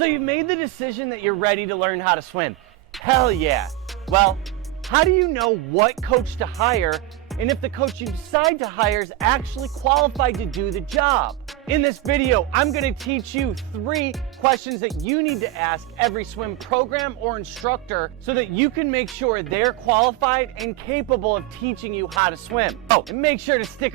So you've made the decision that you're ready to learn how to swim. Hell yeah. Well, how do you know what coach to hire and if the coach you decide to hire is actually qualified to do the job? In this video, I'm going to teach you 3 questions that you need to ask every swim program or instructor so that you can make sure they're qualified and capable of teaching you how to swim. Oh, and make sure to stick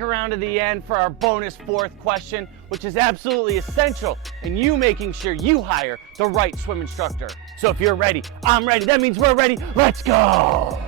around to the end for our bonus 4th question, which is absolutely essential in you making sure you hire the right swim instructor. So if you're ready, I'm ready. That means we're ready. Let's go.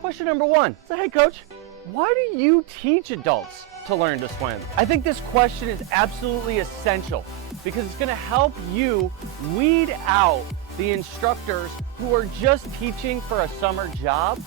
Question number 1. So, hey coach, why do you teach adults to learn to swim? I think this question is absolutely essential because it's going to help you weed out the instructors who are just teaching for a summer job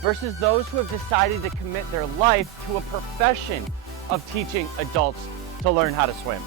versus those who have decided to commit their life to a profession of teaching adults to learn how to swim.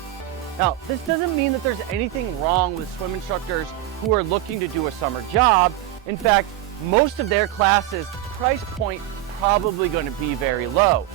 Now, this doesn't mean that there's anything wrong with swim instructors who are looking to do a summer job. In fact, most of their classes' price point probably going to be very low.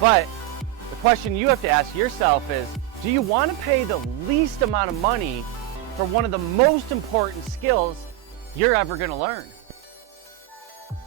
But the question you have to ask yourself is, do you want to pay the least amount of money for one of the most important skills you're ever going to learn?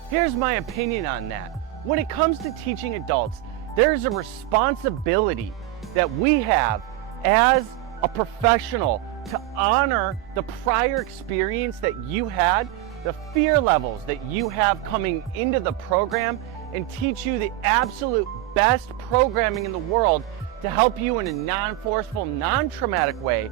Here's my opinion on that. When it comes to teaching adults, there's a responsibility that we have as a professional to honor the prior experience that you had, the fear levels that you have coming into the program, and teach you the absolute best programming in the world to help you in a non-forceful, non-traumatic way,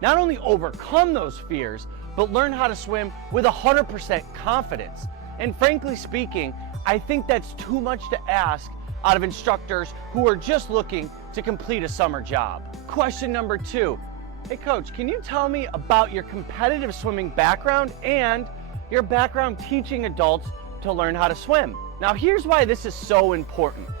not only overcome those fears, but learn how to swim with 100% confidence. And frankly speaking, I think that's too much to ask out of instructors who are just looking to complete a summer job. Question number 2. Hey coach, can you tell me about your competitive swimming background and your background teaching adults to learn how to swim? Now here's why this is so important.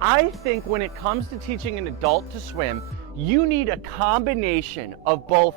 I think when it comes to teaching an adult to swim, you need a combination of both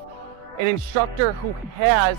an instructor who has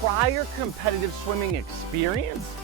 prior competitive swimming experience.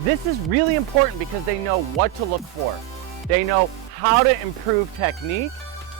This is really important because they know what to look for. They know how to improve technique,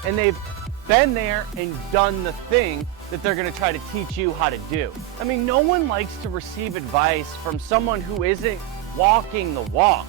and they've been there and done the thing that they're going to try to teach you how to do. I mean, no one likes to receive advice from someone who isn't walking the walk.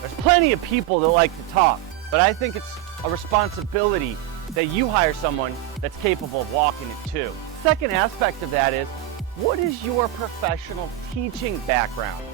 There's plenty of people that like to talk, but I think it's a responsibility that you hire someone that's capable of walking it too. Second aspect of that is, what is your professional teaching background?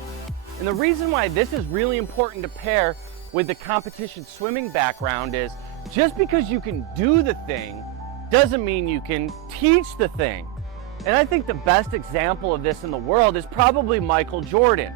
And the reason why this is really important to pair with the competition swimming background is just because you can do the thing doesn't mean you can teach the thing. And I think the best example of this in the world is probably Michael Jordan,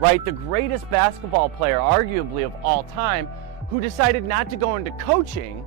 right? The greatest basketball player, arguably of all time, who decided not to go into coaching,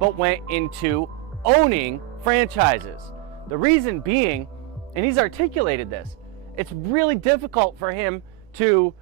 but went into owning franchises. The reason being, and he's articulated this, it's really difficult for him to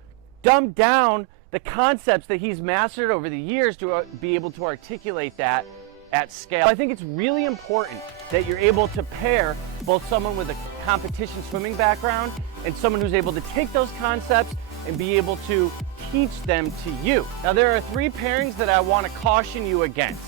dumb down the concepts that he's mastered over the years to be able to articulate that at scale. I think it's really important that you're able to pair both someone with a competition swimming background and someone who's able to take those concepts and be able to teach them to you. Now there are 3 pairings that I want to caution you against.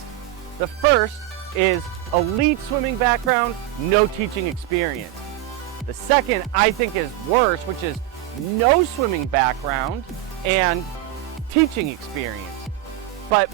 The first is elite swimming background, no teaching experience. The second I think is worse, which is no swimming background and teaching experience. But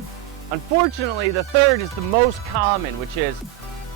unfortunately, the third is the most common, which is,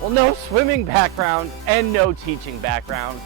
well, no swimming background and no teaching background.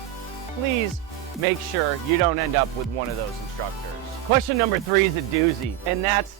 Please make sure you don't end up with one of those instructors. Question number 3 is a doozy, and that's,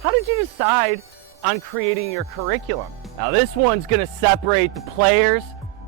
how did you decide on creating your curriculum? Now this one's gonna separate the players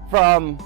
from,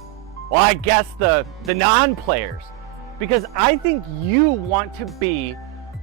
well, I guess the non-players, because I think you want to be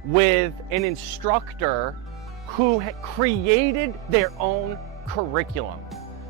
with an instructor who created their own curriculum,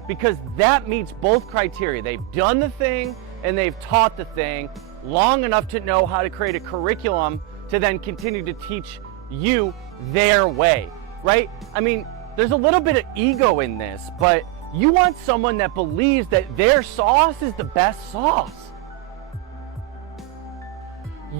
because that meets both criteria. They've done the thing and they've taught the thing long enough to know how to create a curriculum to then continue to teach you their way, right? I mean, there's a little bit of ego in this, but you want someone that believes that their sauce is the best sauce.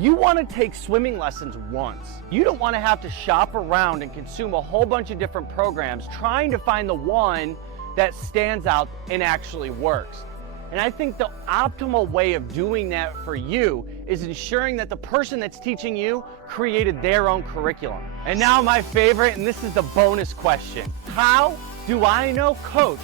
You want to take swimming lessons once. You don't want to have to shop around and consume a whole bunch of different programs trying to find the one that stands out and actually works. And I think the optimal way of doing that for you is ensuring that the person that's teaching you created their own curriculum. And now my favorite, and this is the bonus question. How do I know, coach,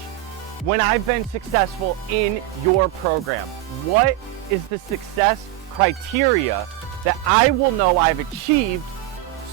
when I've been successful in your program? What is the success criteria that I will know I've achieved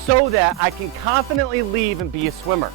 so that I can confidently leave and be a swimmer?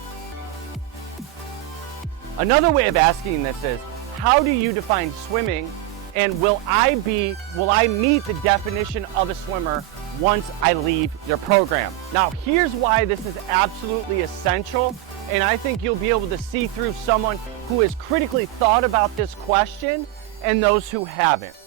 Another way of asking this is, how do you define swimming, and will I meet the definition of a swimmer once I leave your program? Now, here's why this is absolutely essential, and I think you'll be able to see through someone who has critically thought about this question and those who haven't.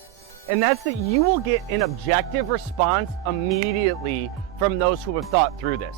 And that's that you will get an objective response immediately from those who have thought through this.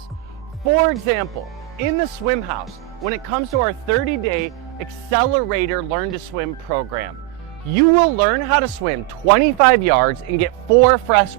For example, in the swim house, when it comes to our 30-day Accelerator Learn to Swim program, you will learn how to swim 25 yards and get 4 fresh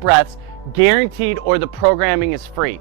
breaths guaranteed, or the programming is free.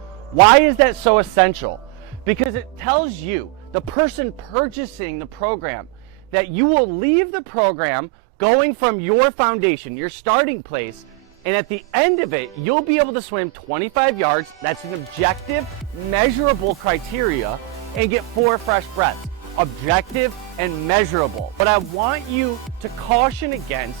Why is that so essential? Because it tells you, the person purchasing the program, that you will leave the program going from your foundation, your starting place, and at the end of it, you'll be able to swim 25 yards, that's an objective, measurable criteria, and get 4 fresh breaths. Objective and measurable. What I want you to caution against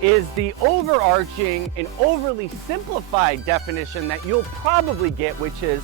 is the overarching and overly simplified definition that you'll probably get, which is,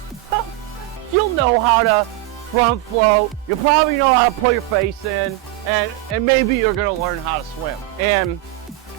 you'll know how to front float, you'll probably know how to put your face in, and maybe you're gonna learn how to swim. And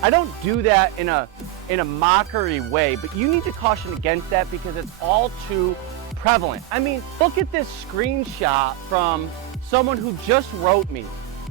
I don't do that in a mockery way, but you need to caution against that because it's all too prevalent. I mean, look at this screenshot from someone who just wrote me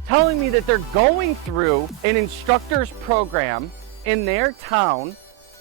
telling me that they're going through an instructor's program in their town,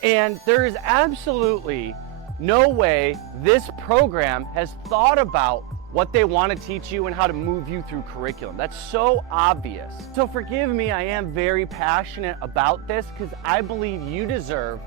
and there is absolutely no way this program has thought about what they want to teach you and how to move you through curriculum. That's so obvious. So forgive me, I am very passionate about this because I believe you deserve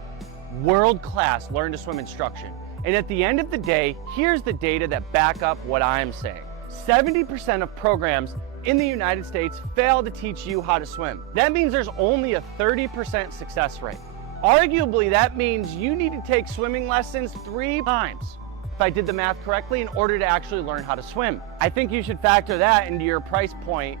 world-class learn to swim instruction. And at the end of the day, here's the data that back up what I'm saying. 70% of programs in the United States fail to teach you how to swim. That means there's only a 30% success rate. Arguably, that means you need to take swimming lessons 3 times, if I did the math correctly, in order to actually learn how to swim. I think you should factor that into your price point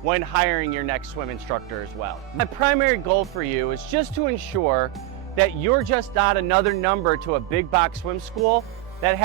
when hiring your next swim instructor as well. My primary goal for you is just to ensure that you're just not another number to a big box swim school that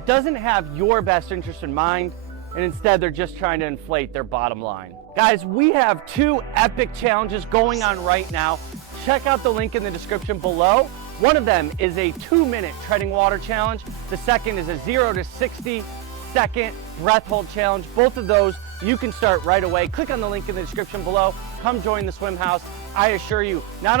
doesn't have your best interest in mind, and instead they're just trying to inflate their bottom line. Guys, we have 2 epic challenges going on right now. Check out the link in the description below. One of them is a 2-minute treading water challenge. The second is a 0 to 60 second breath hold challenge. Both of those you can start right away. Click on the link in the description below. Come join the swim house. I assure you, not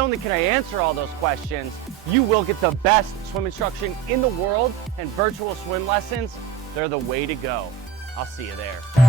only can I answer all those questions, you will get the best swim instruction in the world, and virtual swim lessons, they're the way to go. I'll see you there.